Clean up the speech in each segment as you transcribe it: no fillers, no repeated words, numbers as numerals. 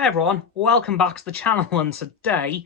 Hey everyone, welcome back to the channel, and today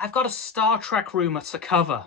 I've got a Star Trek rumour to cover.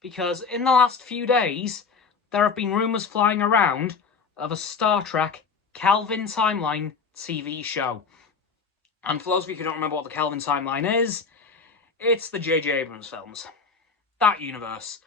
Because in the last few days, there have been rumours flying around of a Star Trek Kelvin timeline TV show. And for those of you who don't remember what the Kelvin timeline is, it's the J.J. Abrams films. That universe.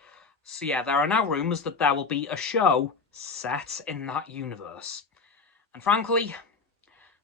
So yeah, there are now rumours that there will be a show set in that universe. And frankly,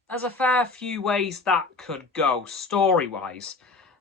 there's a fair few ways that could go, story-wise.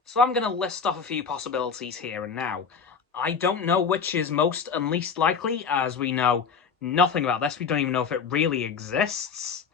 So I'm going to list off a few possibilities here and now. I don't know which is most and least likely, as we know nothing about this. We don't even know if it really exists.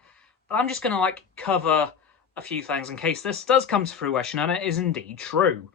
But I'm just going to, cover a few things in case this does come to fruition and it is indeed true.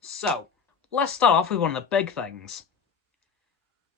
So, let's start off with one of the big things.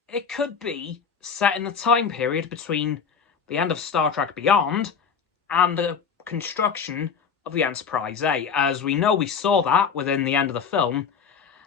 It could be set in the time period between the end of Star Trek Beyond and the construction of the Enterprise A. As we know, we saw that within the end of the film.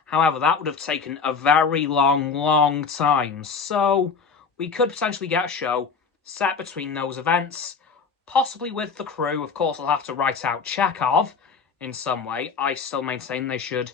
However, that would have taken a very long time. So we could potentially get a show set between those events, possibly with the crew. Of course, I'll have to write out Chekhov in some way. I still maintain they should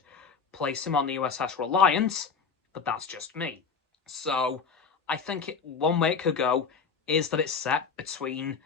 place him on the USS Reliance, but that's just me. So I think one way it could go is that it's set between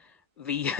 the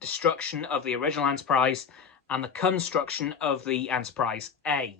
destruction of the original Enterprise and the construction of the Enterprise A.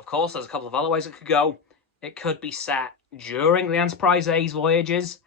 Of course, there's a couple of other ways it could go. It could be set during the Enterprise A's voyages,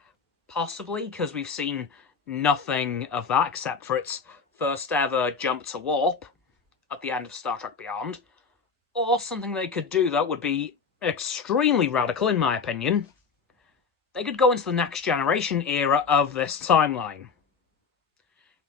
possibly, because we've seen nothing of that except for its first ever jump to warp at the end of Star Trek Beyond. Or something they could do that would be extremely radical, in my opinion. They could go into the Next Generation era of this timeline.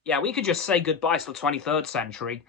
Yeah, we could just say goodbye to the 23rd century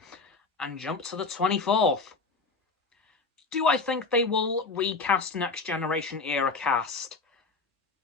and jump to the 24th. Do I think they will recast the Next Generation era cast?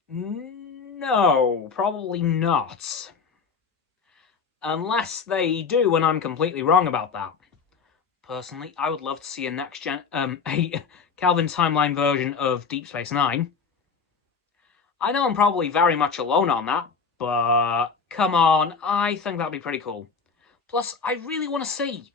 No, probably not. Unless they do, and I'm completely wrong about that. Personally, I would love to see a Kelvin timeline version of Deep Space Nine. I know I'm probably very much alone on that, but come on, I think that'd be pretty cool. Plus, I really want to see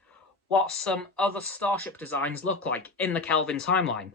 what some other starship designs look like in the Kelvin timeline.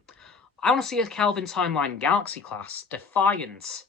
I want to see a Kelvin timeline Galaxy class, Defiance,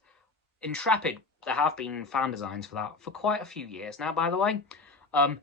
Intrepid. There have been fan designs for that for quite a few years now, by the way.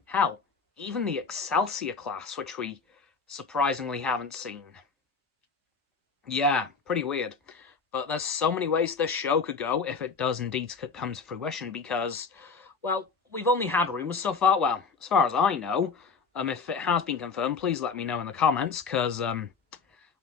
Hell, even the Excelsior class, which we surprisingly haven't seen. Yeah, pretty weird. But there's so many ways this show could go if it does indeed come to fruition because, well, we've only had rumours so far. Well, as far as I know, if it has been confirmed, please let me know in the comments because,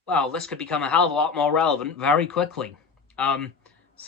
well, this could become a hell of a lot more relevant very quickly. So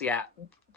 yeah,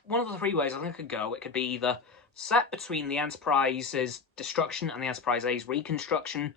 one of the three ways I think it could go, it could be either set between the Enterprise's destruction and the Enterprise A's reconstruction,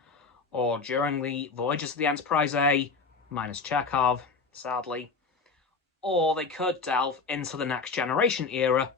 or during the voyages of the Enterprise A, minus Chekhov, sadly. Or they could delve into the Next Generation era,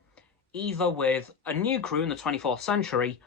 either with a new crew in the 24th century,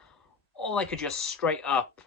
or they could just straight up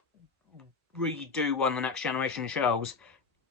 redo one of the Next Generation shows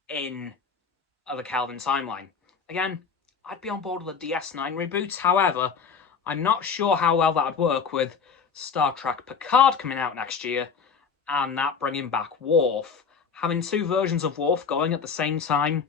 in the Kelvin timeline. Again, I'd be on board with the DS9 reboots, however, I'm not sure how well that would work with Star Trek Picard coming out next year, and that bringing back Worf. Having two versions of Worf going at the same time,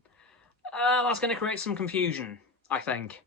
that's going to create some confusion, I think.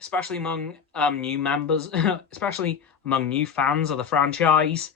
Especially among new members, especially among new fans of the franchise.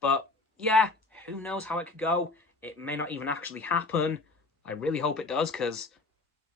But yeah, who knows how it could go. It may not even actually happen. I really hope it does, because,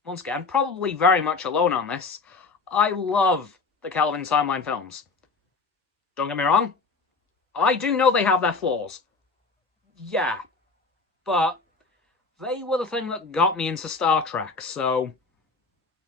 once again, probably very much alone on this, I love the Kelvin timeline films. Don't get me wrong, I do know they have their flaws. Yeah, but they were the thing that got me into Star Trek, so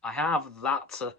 I have that to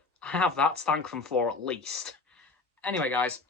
thank them for at least. Anyway, guys,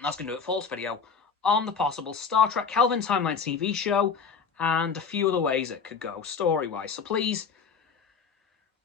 that's going to do it for this video on the possible Star Trek Kelvin timeline TV show and a few other ways it could go story-wise. So please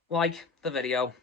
like the video,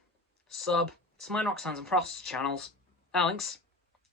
sub to my Roxanne's and Frost's channels. Links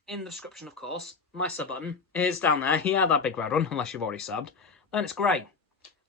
in the description, of course. My sub button is down there. Yeah, that big red one, unless you've already subbed. Then it's great.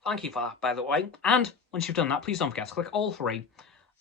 Thank you for that, by the way. And once you've done that, please don't forget to click all three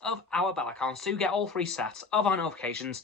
of our bell icons to get all three sets of our notifications.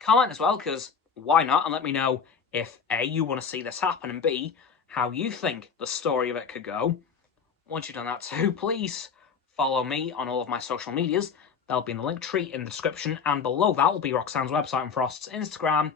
Comment as well, because why not? And let me know if A, you want to see this happen, and B, how you think the story of it could go. Once you've done that too, please follow me on all of my social medias. They'll be in the link tree in the description, and below that will be Roxanne's website and Frost's Instagram.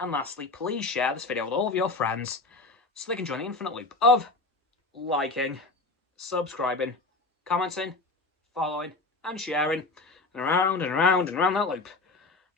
And lastly, please share this video with all of your friends so they can join the infinite loop of liking, subscribing, commenting, following, and sharing, and around and around and around that loop.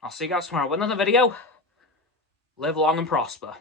I'll see you guys tomorrow with another video. Live long and prosper.